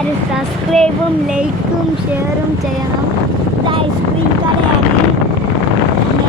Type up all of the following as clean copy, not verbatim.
എല്ലാവരും സബ്സ്ക്രൈബും ലൈക്കും ഷെയറും ചെയ്യണം. ഇത് ഐസ്ക്രീം കടയാണ്.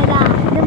ഇത്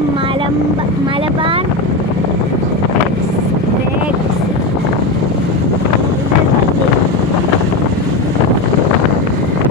മലബാർ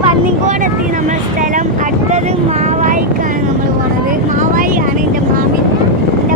പന്നിക്കോടെത്തി നമ്മുടെ സ്ഥലം. അടുത്തത് മാവായിക്കാണ് നമ്മൾ പോണത്. മാവായി ആണ് എൻ്റെ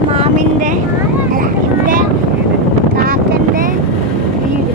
മാമിൻ്റെ അല്ല എൻ്റെ കാക്കൻ്റെ വീട്.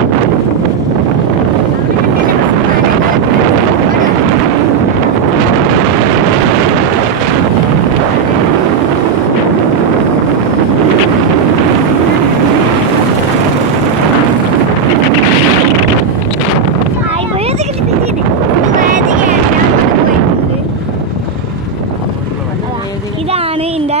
ഇതാണ് എൻ്റെ